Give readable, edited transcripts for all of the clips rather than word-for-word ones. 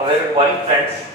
A very good morning, friends.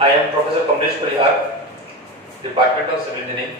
I am Professor Kamlesh Parihar, Department of Civil Engineering,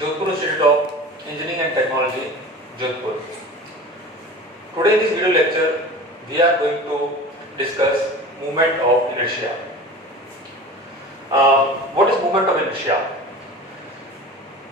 Jodhpur Institute of Engineering and Technology, Jodhpur. Today in this video lecture, we are going to discuss movement of inertia. What is movement of inertia?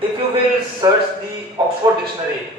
If you will search the Oxford Dictionary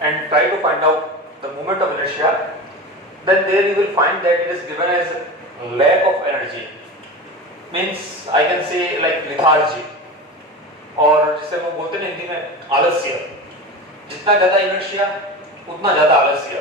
and try to find out the movement of inertia, then there you will find that it is given as lack of energy. Means I can say like lethargy, और जिसे हम बोलते हैं हिंदी में आलस्य. जितना ज़्यादा inertia, उतना ज़्यादा आलस्य.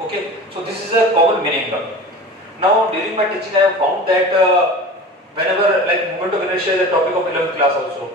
Okay, so this is a common meaning. Now during my teaching, I have found that whenever like movement of inertia is a topic of 11th class also.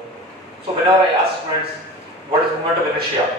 So whenever I ask students what is movement of inertia,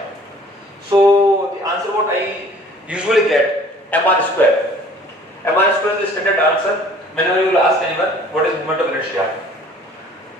so the answer what I usually get mr square. Mr square is the standard answer whenever you will ask anyone what is movement of inertia.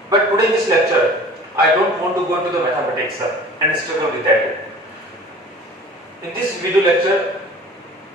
But today in this lecture, I don't want to go into the mathematics and struggle with that. In this video lecture,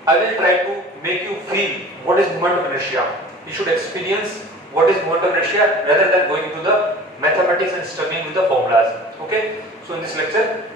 I will try to make you feel what is movement of inertia. You should experience what is movement of inertia rather than going into the mathematics and struggling with the formulas. Okay? So in this lecture,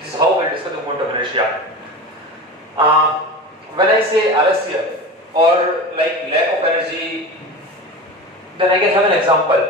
this is how we will discuss the movement of inertia. When I say alasya or like lack of energy, then I can have an example.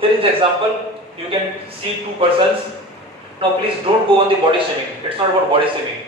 Here is the example. You can see two persons. Now please don't go on the body shaming. It's not about body shaming.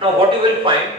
Now what you will find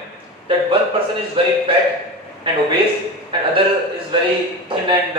that one person is very fat and obese and other is very thin and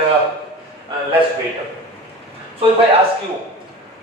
less weight. So if I ask you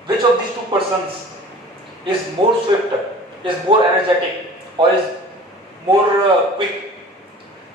which of these two persons is more swift, is more energetic or is more quick,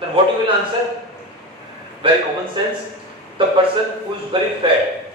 then what you will answer? Very common sense. The person who is very fat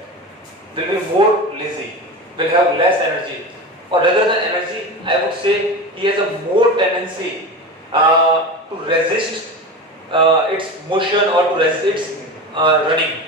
will be more lazy, will have less energy, or rather than energy, I would say he has a more tendency to resist its motion or to resist its running.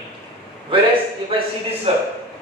Whereas if I see this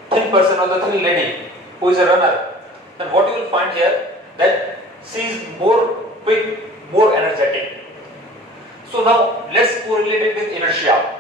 thin person or the thin lady who is a runner, then what you will find here that she is more quick, more energetic. So now let's correlate it with inertia.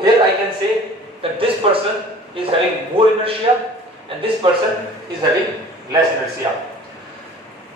Here I can say that this person is having more inertia and this person is having less inertia.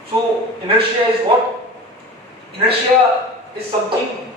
So inertia is what? Inertia is something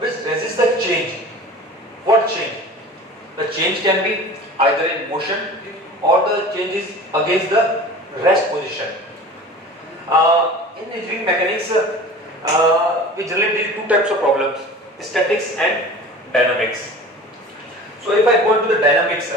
which resists the change. What change? The change can be either in motion or the change is against the rest position. In engineering mechanics, we generally deal two types of problems: statics and dynamics. So if I go into the dynamics,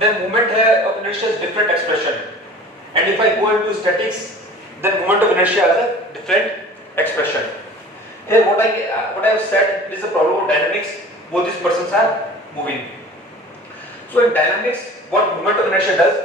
then movement of inertia is different expression, and if I go into statics, then movement of inertia has a different expression. Here what I have said is the problem of dynamics. Both these persons are moving. So in dynamics, what movement of inertia does?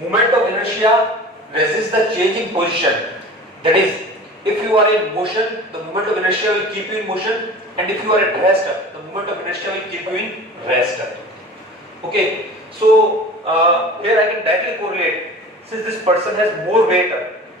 Movement of inertia resists the change in position. That is, if you are in motion, the movement of inertia will keep you in motion, and if you are at rest, the movement of inertia will keep you in rest. Okay, so here I can directly correlate. Since this person has more weight,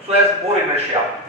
so has more inertia.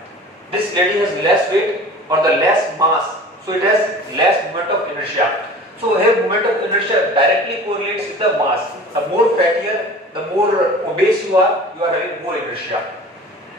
This lady has less weight or the less mass, so it has less movement of inertia. So here movement of inertia directly correlates with the mass. The more fattier, the more obese you are having more inertia.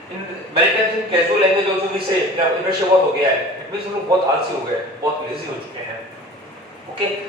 In many times in casual language also we say inertia बहुत हो गया है. It means हम लोग बहुत आलसी हो गए, बहुत lazy हो चुके हैं. Okay,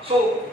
so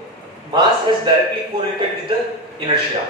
mass has directly correlated with the inertia.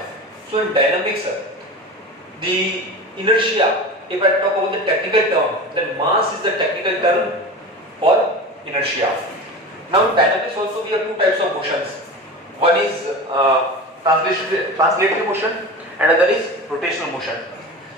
So in dynamics, the inertia, if I talk about the technical term, then mass is the technical term for inertia. Now in dynamics also we have two types of motions. One is translatory motion and other is rotational motion.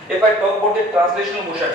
If I talk about the translational motion,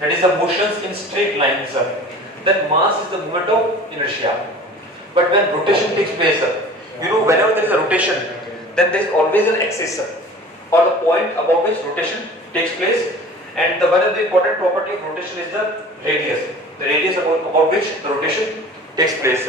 that is the motions in straight lines, then mass is the movement of inertia. But when rotation takes place, you know, whenever there is a rotation, then there is always an axis or the point above which rotation takes place, and one of the important property of rotation is the radius. The radius about which the rotation takes place.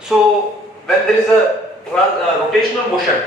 So when there is a rotational motion,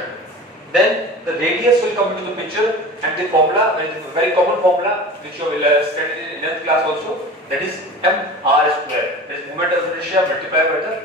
then the radius will come into the picture, and the formula, very common formula which you will study in 11th class also, that is mr square. That is moment of inertia multiplied by the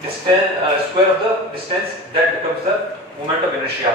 distance, square of the distance, that becomes the moment of inertia.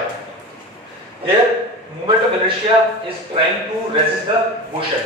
Here moment of inertia is trying to resist the motion.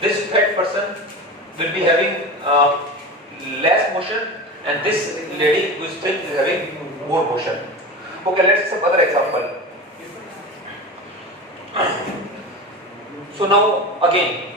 This fat person will be having less motion, and this lady who is still having more motion. Okay, let's take some other example. So now again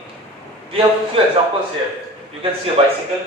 we have few examples here. You can see a bicycle,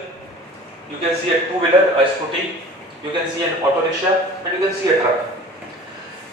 you can see a two-wheeler, a scooty, you can see an auto rickshaw, and you can see a truck.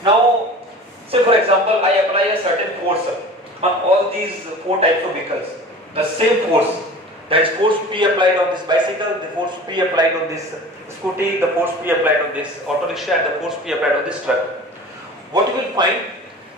Now say for example I apply a certain force on all these four types of vehicles. The same force, that is force P applied on this bicycle, the force P applied on this scooty, the force P applied on this auto rickshaw, and the force P applied on this truck. What you will find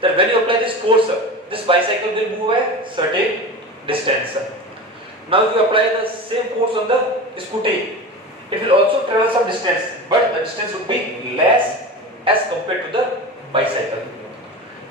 that when you apply this force, this bicycle will move a certain distance. Now if you apply the same force on the scooty, it will also travel some distance, but the distance would be less as compared to the bicycle.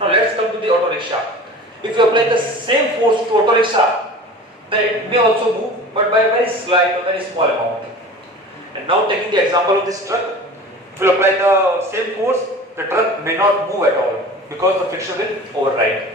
Now let's come to the auto rickshaw. If you apply the same force to auto rickshaw, then it may also move, but by a very slight or very small amount. And now taking the example of this truck, if you apply the same force, the truck may not move at all because the friction will override.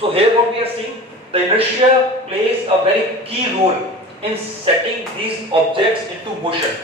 So here what we are seeing, the inertia plays a very key role in setting these objects into motion,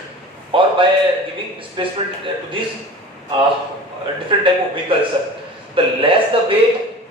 or by giving displacement to these different type of vehicles. The less the weight,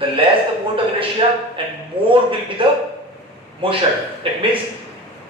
the less the moment of inertia, and more will be the motion. It means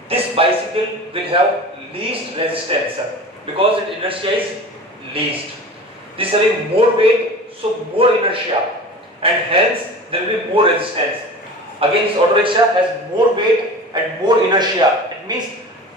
this bicycle will have least resistance because its inertia is least. This is having more weight, so more inertia, and hence there will be more resistance. Again, this auto rickshaw has more weight and more inertia. It means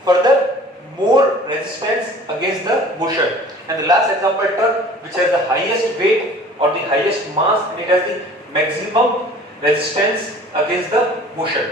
further more resistance against the motion. And the last example, truck, which has the highest weight or the highest mass, and it has the maximum resistance against the motion.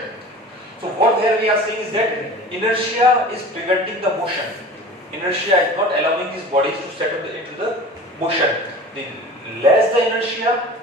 So what here we are saying is that inertia is preventing the motion. Inertia is not allowing these bodies to settle into the motion. The less the inertia,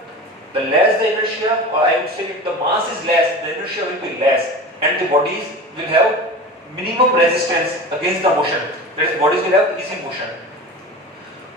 or I would say if the mass is less, the inertia will be less, and the bodies will have minimum resistance against the motion. That is, bodies will have easy motion.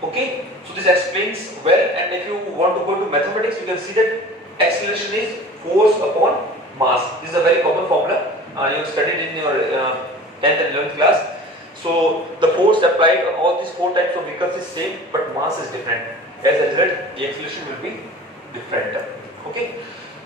Okay, so this explains well, and if you want to go to mathematics, you can see that acceleration is force upon mass. This is a very common formula. You have studied in your 10th and 11th class. So the force applied on all these four types of vehicles is same, but mass is different. As a result, the acceleration will be different. Okay.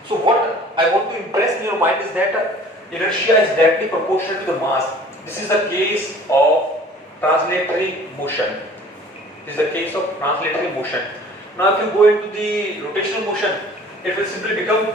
So what I want to impress in your mind is that inertia is directly proportional to the mass. This is the case of translatory motion. This is the case of translatory motion. Now if you go into the rotational motion, it will simply become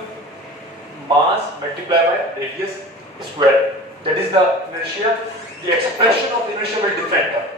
mass multiplied by radius square. That is the inertia. The expression of inertia will be different.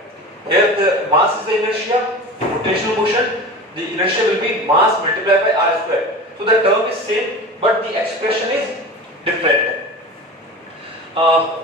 Here the mass is the inertia, rotational motion, the inertia will be mass multiplied by r square. So the term is same, but the expression is different. A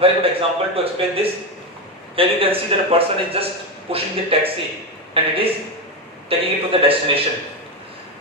very good example to explain this. Here you can see that a person is just pushing the taxi and it is taking it to the destination.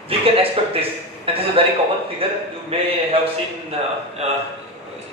We can expect this, and this is a very common figure. You may have seen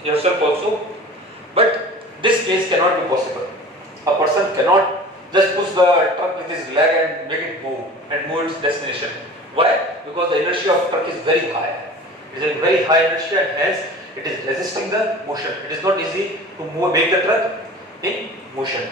yourself also. But this case cannot be possible. A person cannot just push the truck with his leg and make it move and move its destination. Why? Because the inertia of truck is very high. It is a very high inertia, and hence it is resisting the motion. It is not easy to make the truck in motion.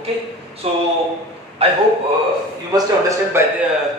Okay. So I hope you must have understood by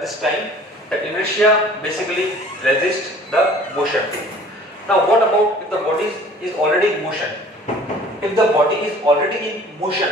this time that inertia basically resists the motion. Now what about if the body is already in motion? If the body is already in motion,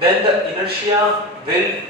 then the inertia will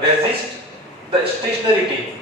resist the stationarity.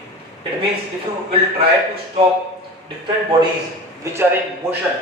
It means if you will try to stop different bodies which are in motion,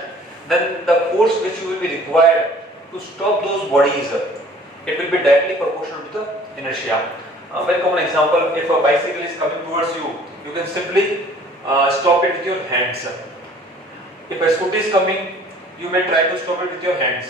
then the force which you will be required to stop those bodies, it will be directly proportional to the inertia. A very common example, if a bicycle is coming towards you, you can simply stop it with your hands. If a scooty is coming, you may try to stop it with your hands.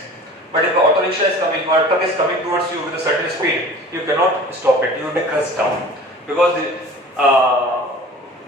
But if an auto rickshaw is coming or a truck is coming towards you with a certain speed, you cannot stop it. You will be crushed down, because the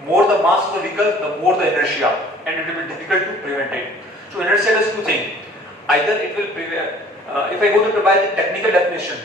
more the mass of the vehicle, the more the inertia, and it will be difficult to prevent it. So inertia does two things. Either it will prevent, if I go to provide the technical definition,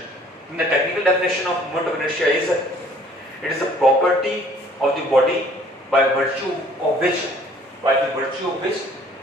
then the technical definition of moment of inertia is it is a property of the body by virtue of which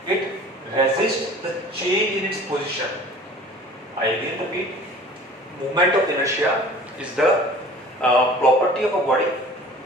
it resists the change in its position. I again repeat, moment of inertia is the property of a body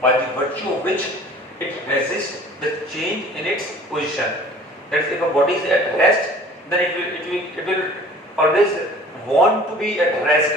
by the virtue of which it resists the change in its position. That is, if a body is at rest, then it will always want to be at rest,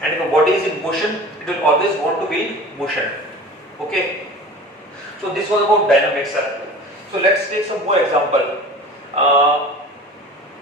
and if a body is in motion, it will always want to be in motion. Okay. So this was about dynamics. So let's take some more example.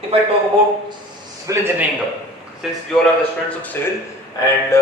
If I talk about civil engineering, since you all are the students of civil, and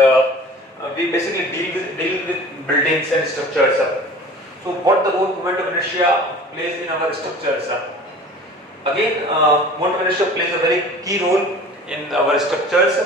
we basically deal with buildings and structures. So what the role moment of inertia plays in our structures? Again, moment of inertia plays a very key role in our structures,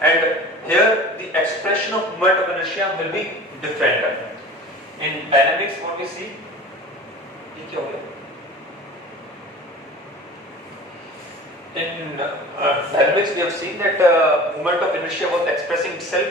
and here the expression of moment of inertia will be different. In dynamics, what we see, in dynamics we have seen that moment of inertia was expressing itself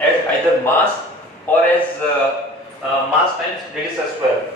as either mass or as mass times radius square.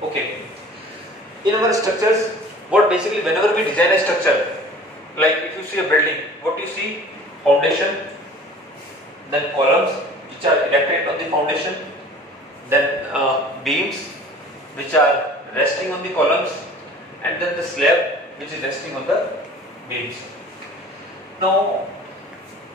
Okay. In our structures, what basically whenever we design a structure, like if you see a building, what you see? Foundation, then columns which are erected on the foundation, then beams which are resting on the columns, and then the slab which is resting on the beams. Now,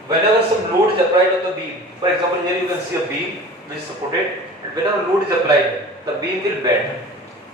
whenever some load is applied on the beam, for example, here you can see a beam which is supported, and whenever load is applied, the beam will bend.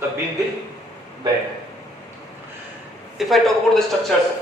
The beam will bend. If I talk about the structures,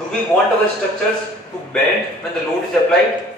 do we want our structures to bend when the load is applied?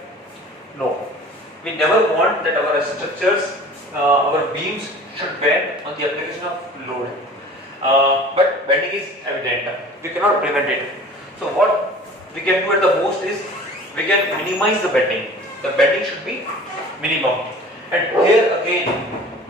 No. We never want that our structures, our beams should bend on the application of load. But bending is evident. We cannot prevent it. So what we can do at the most is we can minimize the bending. The bending should be minimum. And here again,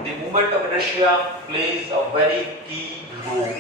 the moment of inertia plays a very key role.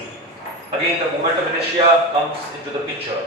Again, the moment of inertia comes into the picture.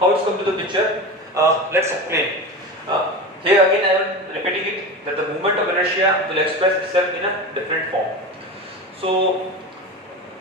How it's come to the picture? Let's explain. Here again I am repeating it, that the moment of inertia will express itself in a different form. So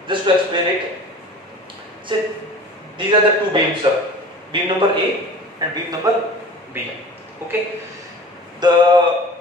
just to explain it, say these are the two beams, beam number A and beam number B. Okay, the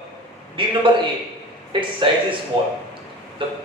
beam number A, its size is small. The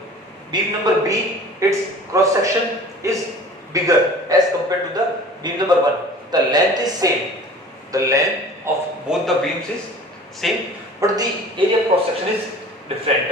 beam number B, its cross section is bigger as compared to the beam number 1. The length is same. The length of both the beams is same, but the area of cross section is different.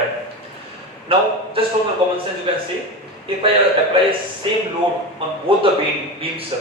Now, just from the common sense, you can say, if I apply same load on both the beams,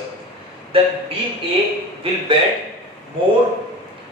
then beam A will bend more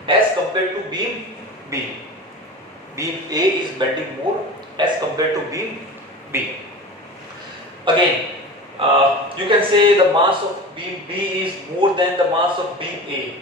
as compared to beam B. Beam A is bending more as compared to beam B. Again, you can say the mass of beam B is more than the mass of beam A.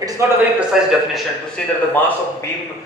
It is not a very precise definition to say that the mass of beam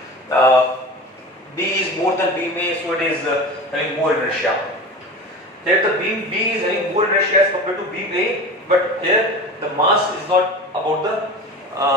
B is more than beam A, so it is having more inertia. Here the beam B is having more inertia as compared to beam A, but here the mass is not about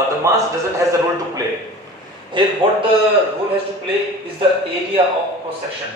the mass doesn't has a role to play. Here what the role has to play is the area of cross section.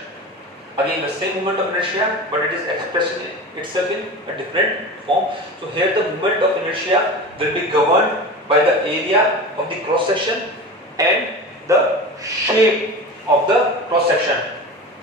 Again the same moment of inertia, but it is expressing itself in a different form. So here the moment of inertia will be governed by the area of the cross section and the shape of the cross section.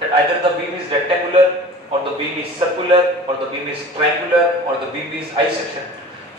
That either the beam is rectangular, or the beam is circular, or the beam is triangular, or the beam is I section.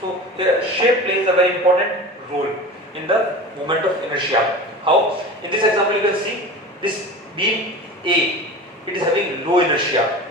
So the shape plays a very important role in the moment of inertia. How? In this example you can see this beam A, it is having low inertia,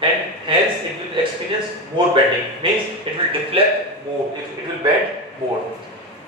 and hence it will experience more bending, means it will deflect more, it will bend more.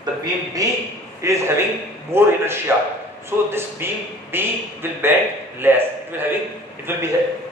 The beam B is having more inertia, so this beam B will bend less, it will be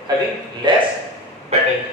having less bending.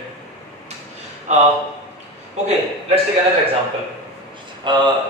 Okay, let's take another example,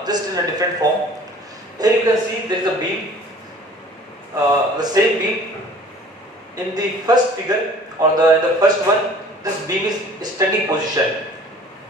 just in a different form. Here you can see there is a beam, the same beam. In the first figure or the first one, this beam is standing position,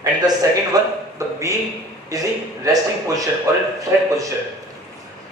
and the second one, the beam is in resting position or in flat position.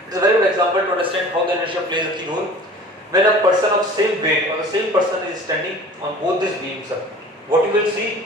It is a very good example to understand how the inertia plays a key role. When a person of same weight or the same person is standing on both these beams, what you will see,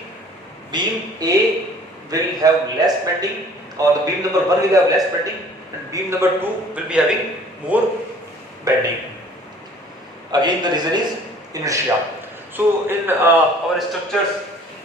beam A will have less bending, or the beam number 1 will have less bending, and beam number 2 will be having more bending. Again, the reason is inertia. So in our structures,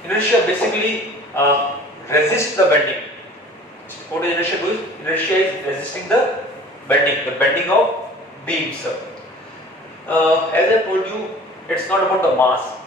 inertia basically resists the bending. What does inertia do? Inertia is resisting the bending of beams. As I told you, it's not about the mass,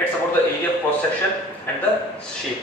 it's about the area of cross section and the shape.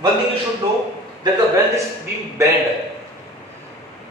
One thing you should know, that when this beam bend,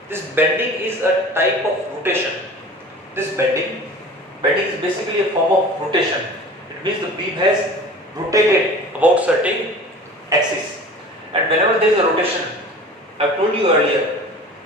this bending is a type of rotation. This bending is basically a form of rotation. It means the beam has rotated about certain axis, and whenever there is a rotation, I told you earlier,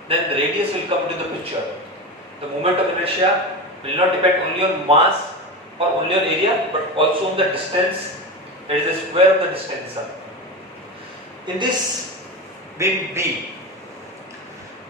then the radius will come into the picture. The moment of inertia will not depend only on mass or only on area, but also on the distance. That is the square of the distance. In this beam B,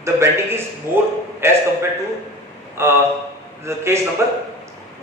the bending is more as compared to the case number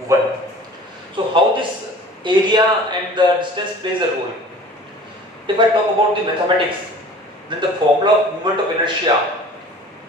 1. So how this area and the distance plays a role? If I talk about the mathematics, then the formula of moment of inertia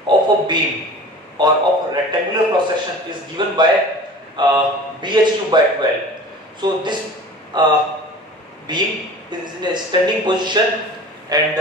of a beam or of a rectangular cross section is given by BH2 by 12. So this beam is in a standing position, and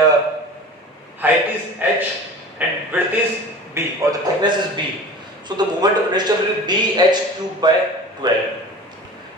height is h and width is b, or the thickness is b. So the moment of inertia will be BH cube by 12.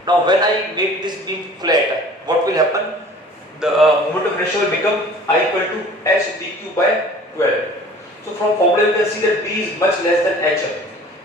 Now when I make this beam flat, what will happen? The moment of inertia will become I equal to h b cube by 12. So from formula you can see that b is much less than h.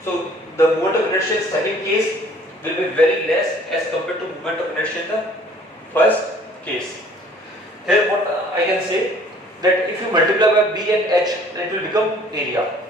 So the moment of inertia in second case will be very less as compared to moment of inertia in the first case. Here what I can say, that if you multiply by b and h, then it will become area.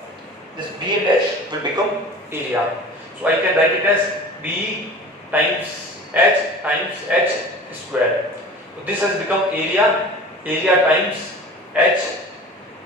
This b and h will become area. So I can write it as b times h square. So this has become area times h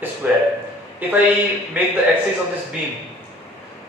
square. If I make the axis of this beam,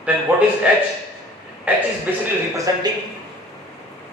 then what is h? H is basically representing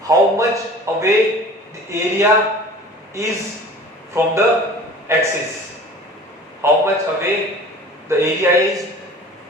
how much away the area is from the axis. How much away the area is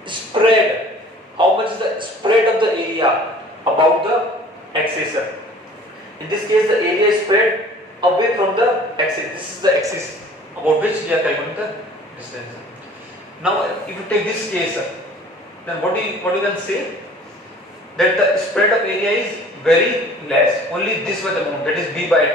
spread. How much is the spread of the area about the axis? In this case, the area is spread away from the axis. This is the axis about which we are calculating the distance. Now, if you take this case, then what you can say, that the spread of area is very less. Only this was the amount, that is b by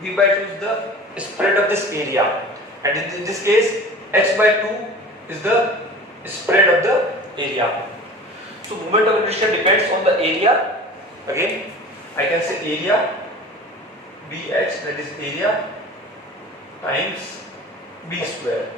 2. b by 2 is the spread of this area, and in this case, h by 2 is the spread of the area. So moment of inertia depends on the area. Again, I can say area bh, that is area times b square.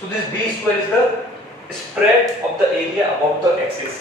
So this b square is the spread of the area about the axis.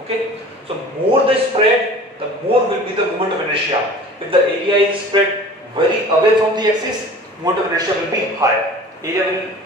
Okay. So more the spread, the more will be the moment of inertia. If the area is spread very away from the axis, moment of inertia will be high. If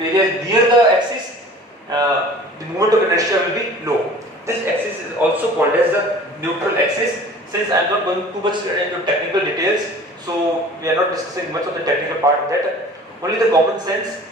area is near the axis, the moment of inertia will be low. This axis is also called as the neutral axis. Since I am not going too much into technical details, so we are not discussing much of the technical part of that. Only the common sense,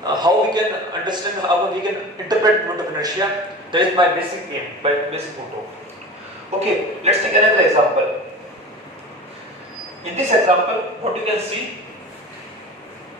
how we can understand, how we can interpret moment of inertia. That is my basic aim, my basic motto. Okay, let's take another example. In this example, what you can see,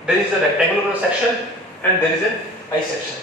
there is a rectangular section and there is an I section.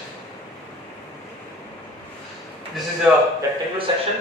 This is a rectangular section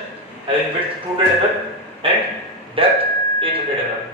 having width 200 mm and depth 800 mm.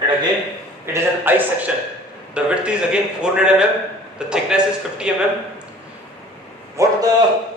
And again, it is an I section. The width is again 400 mm, the thickness is 50 mm. What the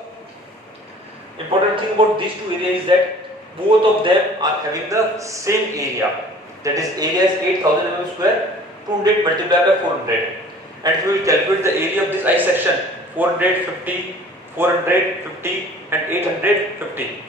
important thing about these two areas is that both of them are having the same area. That is, area is 8000 mm square, 200 multiplied by 400. And if we will calculate the area of this I section 450, 450 and 850.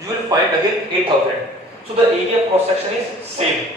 You will find again 8000. So the area of cross section is same.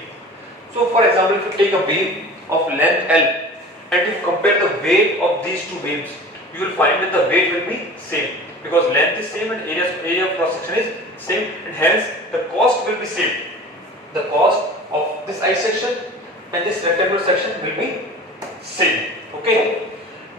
So for example, if you take a beam of length L and you compare the weight of these two beams, you will find that the weight will be same, because length is same and area of cross section is same, and hence the cost will be same. The cost of this I section and this rectangular section will be same. Okay.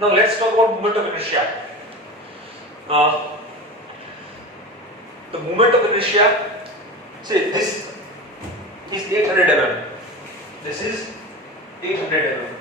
Now let's talk about moment of inertia. The moment of inertia, say this is 800 mm. This is 800 mm.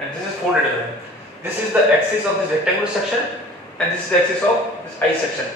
And this is 400 mm. This is the axis of this rectangular section and this is the axis of this I section.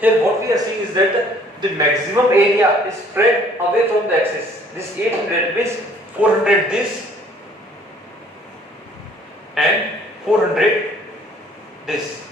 Here what we are seeing is that the maximum area is spread away from the axis. This 800 means 400 this and 400 this.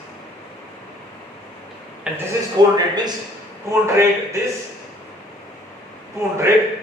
And this is 400 means 200 this, 200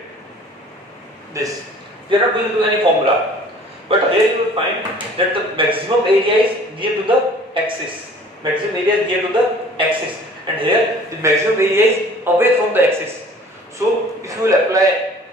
this. We are not going to do any formula, but here you will find that the maximum area is near to the axis. Maximum area is near to the axis, and here the maximum area is away from the axis. So if you will apply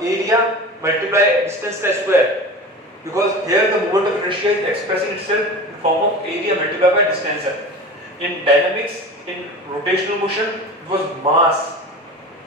area multiply distance by square, because here the moment of inertia is expressing itself in form of area multiplied by distance. In dynamics, in rotational motion, it was mass,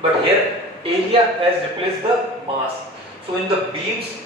but here area has replaced the mass. So in the beams,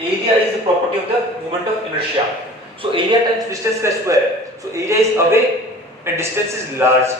area is the property of the moment of inertia. So area times distance by square. So area is away and distance is large.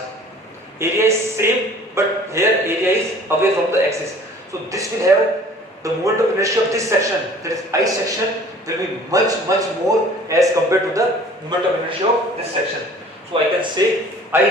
Area is same, but here area is away from the axis. So this will have the moment of inertia of this section, that is I section, will be much more as compared to the moment of inertia of this section. So I can say I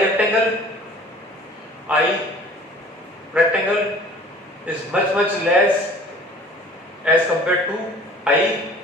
rectangle is much less as compared to I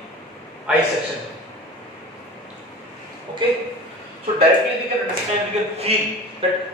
section. Okay. So directly we can understand, we can feel that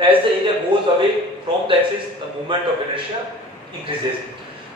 as the area goes away from the axis, the moment of inertia increases.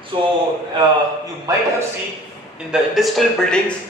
So you might have seen in the industrial buildings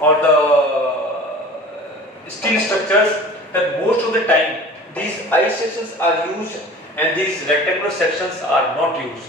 or the steel structures that most of the time these I sections are used and these rectangular sections are not used.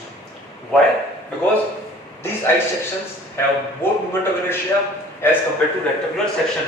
Why? Because these I sections have more moment of inertia as compared to rectangular section.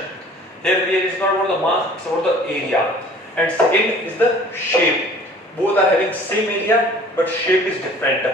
Here it is not about the mass, it's about the area. And second is the shape. Both are having same area, but shape is different.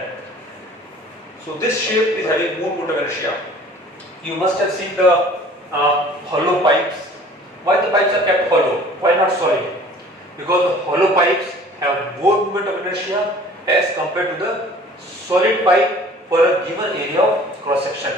So this shape is having more moment of inertia. You must have seen the hollow pipes. Why the pipes are kept hollow? Why not solid? Because the hollow pipes have more moment of inertia as compared to the solid pipe for a given area of cross section.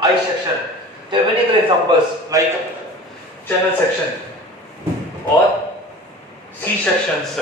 I section. There are many other examples like channel section or C sections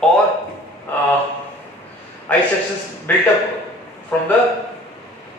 or I sections built up from the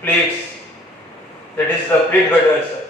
plates, that is the plate girders.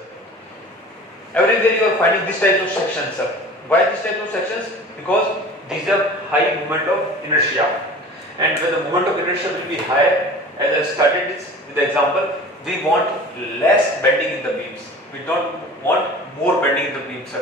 Everywhere you are finding this type of sections. Why this type of sections? Because these are high moment of inertia, and when the moment of inertia will be high, as I started this with the example, we want less bending in the beams. We don't want more bending in the beams.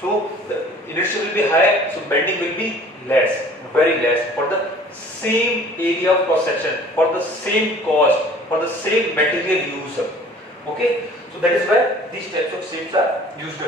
So the inertia will be high, so bending will be less, very less, for the same area of cross section, for the same cost, for the same material use. Okay, so that is why these types of shapes are used.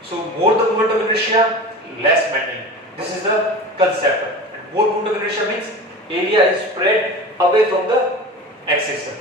So more the moment of inertia, less bending. This is the concept. And more moment of inertia means area is spread away from the axis.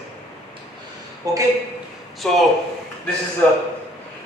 Okay, so this is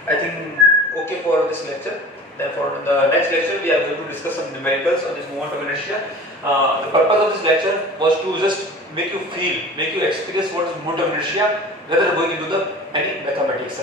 I think okay for this lecture. Then for the next lecture we are going to discuss some numericals on this moment of inertia. The purpose of this lecture was to just make you feel, make you experience what is moment of inertia rather than going into the any mathematics.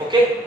Okay.